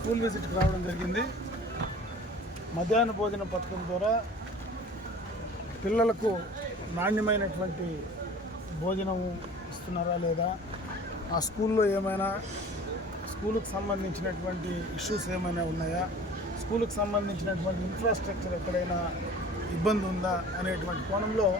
School విజిట్కి రావడం జరిగింది. మధ్యాహ్న భోజన పథకం ద్వారా పిల్లలకు నాణ్యమైనటువంటి భోజనం ఇస్తున్నారా లేదా, ఆ స్కూల్లో ఏమైనా స్కూలుకు సంబంధించినటువంటి ఇష్యూస్ ఏమైనా ఉన్నాయా, స్కూలుకు సంబంధించినటువంటి ఇన్ఫ్రాస్ట్రక్చర్ ఎక్కడైనా ఇబ్బంది ఉందా అనేటువంటి కోణంలో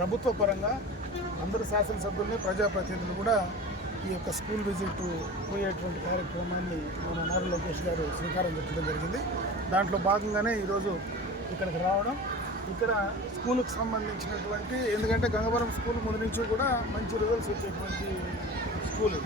ప్రభుత్వ పరంగా అందరు శాసనసభ్యుల్ని ప్రజాప్రతినిధులు కూడా ఈ యొక్క స్కూల్ విజిట్ పోయేటువంటి కార్యక్రమాన్ని మన నారా లోకేష్ గారు శ్రీకారం చుట్టడం జరిగింది. దాంట్లో భాగంగానే ఈరోజు ఇక్కడికి రావడం, ఇక్కడ స్కూలుకు సంబంధించినటువంటి, ఎందుకంటే గంగవరం స్కూల్ ముందు నుంచి కూడా మంచి రిజల్ట్స్ వచ్చేటువంటి స్కూల్,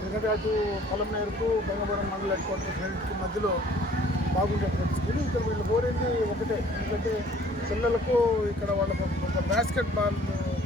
ఎందుకంటే అటు పొలంనేరుకు గంగవరం మండల హెడ్ క్వార్టర్ రెండింటికి మధ్యలో బాగుండేటువంటి స్కూల్. ఇక్కడ వీళ్ళు కోరేది ఒకటే, ఎందుకంటే పిల్లలకు ఇక్కడ వాళ్ళకు ఒక బాస్కెట్ బాల్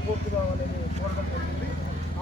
కోర్టు కావాలని కోరడం జరిగింది.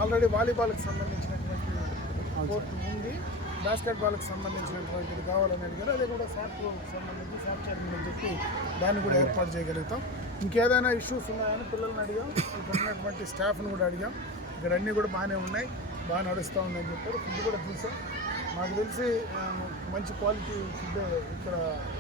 ఆల్రెడీ వాలీబాల్కి సంబంధించినటువంటి కోర్టు ఉంది, బాస్కెట్ బాల్కి సంబంధించినటువంటిది కావాలని అడిగారు. అదే కూడా సాఫ్ట్వేర్కి సంబంధించి సాఫ్ట్వేర్ అని చెప్పి దాన్ని కూడా ఏర్పాటు చేయగలుగుతాం. ఇంకేదైనా ఇష్యూస్ ఉన్నాయని పిల్లల్ని అడిగాం, ఇక్కడ ఉన్నటువంటి స్టాఫ్ని కూడా అడిగాం. ఇక్కడ అన్నీ కూడా బాగానే ఉన్నాయి, బాగా నడుస్తూ ఉందని చెప్పారు. ఫుడ్ కూడా చూసాం, మాకు తెలిసి మంచి క్వాలిటీ ఫుడ్ ఇక్కడ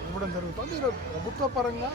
ఇవ్వడం జరుగుతుంది. ఈరోజు ప్రభుత్వ పరంగా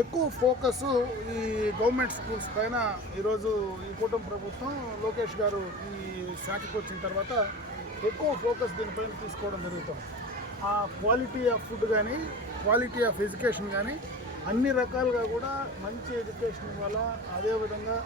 ఎక్కువ ఫోకస్ ఈ గవర్నమెంట్ స్కూల్స్ పైన ఈరోజు ఈ కూటమి ప్రభుత్వం లోకేష్ గారు ఈ శాఖకు వచ్చిన తర్వాత ఎక్కువ ఫోకస్ దీనిపైన తీసుకోవడం జరుగుతుంది. ఆ క్వాలిటీ ఆఫ్ ఫుడ్ కానీ, క్వాలిటీ ఆఫ్ ఎడ్యుకేషన్ కానీ అన్ని రకాలుగా కూడా మంచి ఎడ్యుకేషన్ ఇవ్వాలా. అదేవిధంగా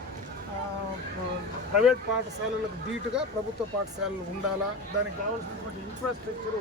ప్రైవేట్ పాఠశాలలకు ధీటుగా ప్రభుత్వ పాఠశాలలు ఉండాలా, దానికి కావాల్సినటువంటి ఇన్ఫ్రాస్ట్రక్చరు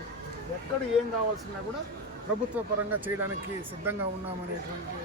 ఎక్కడ ఏం కావాల్సినా కూడా ప్రభుత్వ పరంగా చేయడానికి సిద్ధంగా ఉన్నామనేటువంటి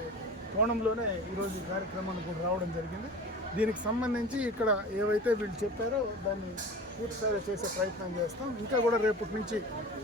కోణంలోనే ఈరోజు ఈ కార్యక్రమానికి కూడా రావడం జరిగింది. దీనికి సంబంధించి ఇక్కడ ఏవైతే వీళ్ళు చెప్పారో దాన్ని పూర్తిగా చేసే ప్రయత్నం చేస్తాం. ఇంకా కూడా రేపటి నుంచి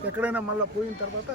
ఎక్కడైనా మళ్ళీ పోయిన తర్వాత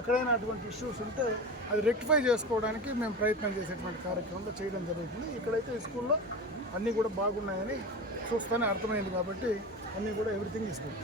ఎక్కడైనా అటువంటి ఇష్యూస్ ఉంటే అది రెక్టిఫై చేసుకోవడానికి మేము ప్రయత్నం చేసేటువంటి కార్యక్రమంలో చేయడం జరుగుతుంది. ఇక్కడైతే ఈ స్కూల్లో అన్నీ కూడా బాగున్నాయని చూస్తూనే అర్థమైంది కాబట్టి అన్నీ కూడా ఎవ్రీథింగ్ ఈజ్ గుడ్.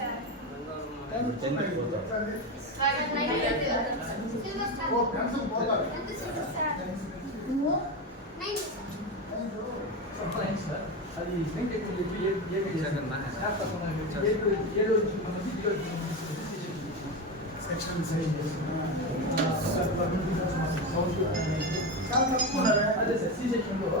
అదే సార్ సి సెక్షన్లో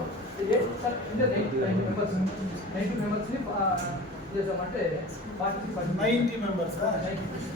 సార్ అంటే 90 మెంబర్స్ని చేసామంటే 90 మెంబర్స్ 92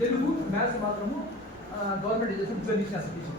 తెలుగు మ్యాథ్స్ మాత్రము గవర్నమెంట్ చేసిన ఉద్యోగించిన టీచర్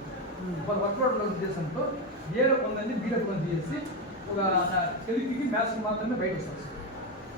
వాళ్ళ వర్క్లోడ్ల ఉద్దేశంతో ఏలో కొందని బీడో కొంత చేసి ఒక తెలుగుకి మ్యాథ్స్ మాత్రమే బయట వస్తారు.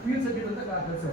ఫీల్డ్ సబ్జెక్ట్ అంతా కలిసి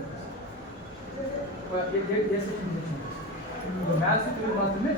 మ్యాథ్స్ తెలుగు మాత్రమే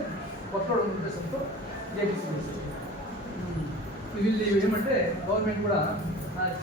వర్క్లోడ్ ఉద్దేశంతో ఏటీసీ వీళ్ళు ఏమంటే గవర్నమెంట్ కూడా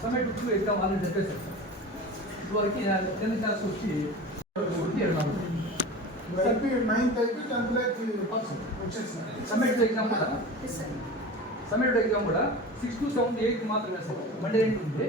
సబ్మిట్ 2 ఎగ్జామ్ ఆల్రెడీ చెప్పేశారు. ఇదివరకు 10th క్లాస్ వచ్చి సబ్మిట్ ఎగ్జామ్ కూడా 6 to 7 8 మాత్రమే సార్. మండే ఏంటి ఉంది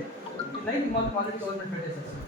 9 మాత్రం ఆల్రెడీ గవర్నమెంట్ పెట్టేశారు సార్.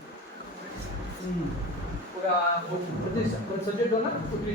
ప్రతి సబ్జెక్ట్ వల్ల 3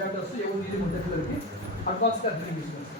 చాప్టర్స్ ఏవో ఈజీ ఉంటాయి పిల్లలకి అడ్వాన్స్గా ట్రైనింగ్ ఇస్తున్నారు.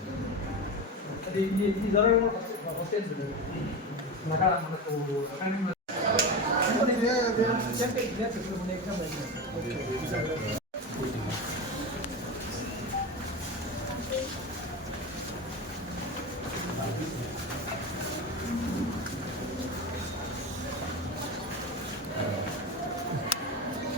అది ఈ జరగడం కూడా first exam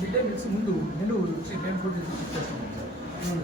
mid day meals ముందు నెల్లూరు వచ్చి మేము ఫుడ్ చేస్తాం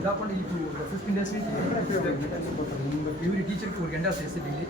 కాకుండా ఇప్పుడు 15 days నుంచి ఎవ్రీ టీచర్కి ఒక గంట చేస్తే డైలీ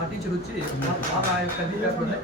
ఆ టీచర్ వచ్చి కదీ పేపర్లోనే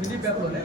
విధి పేపర్లోనే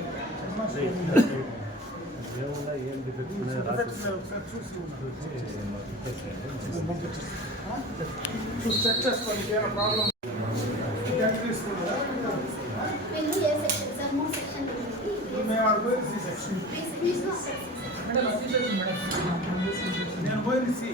మేము పోయింది సి.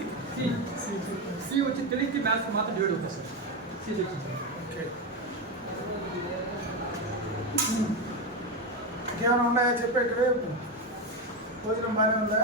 సి వచ్చి తెలుగుకి మ్యాథ్స్ మాత్రం డివైడ్ అవుతుంది sir. C section sir. Okay. ఇంకేమైనా ఉన్నాయా చెప్పే ఇక్కడ భోజనం బాగానే ఉందా?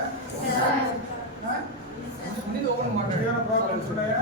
ముందు ఓపెన్ ఏమైనా ప్రాబ్లమ్స్ ఉన్నాయా?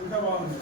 అంతా బాగుంది.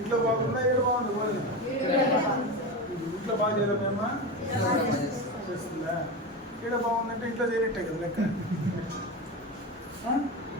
ఇంట్లో బాగుందా? ఇక్కడ బాగుంది భోజనం? ఇంట్లో బాగా చేయలేమేమా చేస్తుందా? ఇక్కడ బాగుందంటే ఇంట్లో చేయనట్టే కదా లెక్క.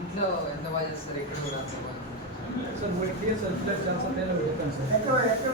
ఇంట్లో ఎంత బాగా చేస్తారు, ఇక్కడ కూడా అంత బాగా సార్ మరి క్లియర్ సార్ ప్లస్ చాలా పేర్లు చెప్తాను సార్. ఎక్కడ ఎక్కడ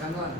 గంగవాన్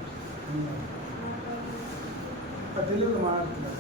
తెలుగు మాట్లాడుతున్నారు.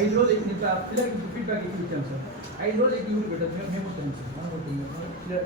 5 రోజులు ఇంకా పిల్లలకి ఫీడ్బ్యాక్ ఎక్కువ ఇచ్చాను సార్. 5 రోజులు ఎక్కువ ఊరు పెట్టారు. మేము వస్తాం సార్. మనం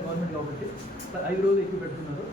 గవర్నమెంట్ కాబట్టి 5 రోజులు ఎక్కువ పెడుతున్నారు.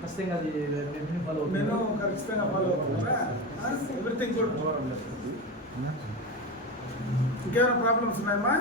ఖచ్చితంగా అది మేము ఫాలో అవుతాం. నేను ఖచ్చితంగా ఫాలో అవుతున్నారా? Everything good. ఇంకేమైనా ప్రాబ్లమ్స్ ఉన్నాయమ్మా?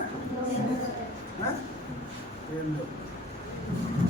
ఏం లేవు.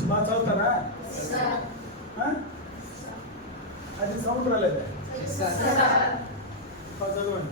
బాగా చదువుతారా? అది సౌండ్ రాలేదా? చదవండి.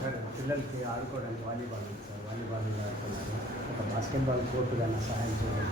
సార్ పిల్లలకి ఆడుకోవడానికి వాలీబాల్ ఉంది సార్. వాలీబాల్ ఆడుతున్నారు. ఒక బాస్కెట్బాల్ కోర్టు కానీ సహాయం చేయాలి.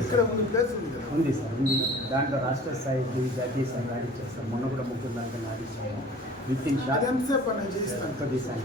ఇక్కడ ముందు ప్లేస్ ఉంది కదా? ఉంది సార్, ఉంది. దాంట్లో రాష్ట్ర స్థాయికి జాతీయ స్థాయి ఆడిచ్చేస్తాం. మొన్న కూడా 3 దాకా ఆడిస్తాము. విత్ ఇన్ షార్ట్ ఎంతసేపు నేను చేస్తాను. కొద్దిసారి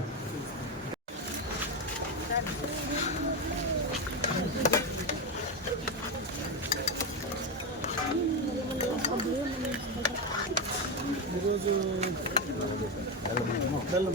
ఈరోజు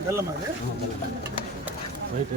బెల్లం అది వైట్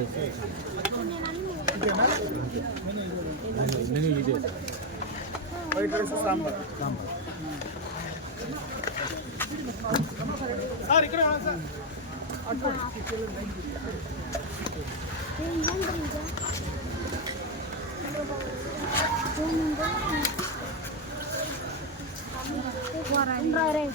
రైస్ సాంబార్. సార్ ఇక్కడ సార్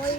कोई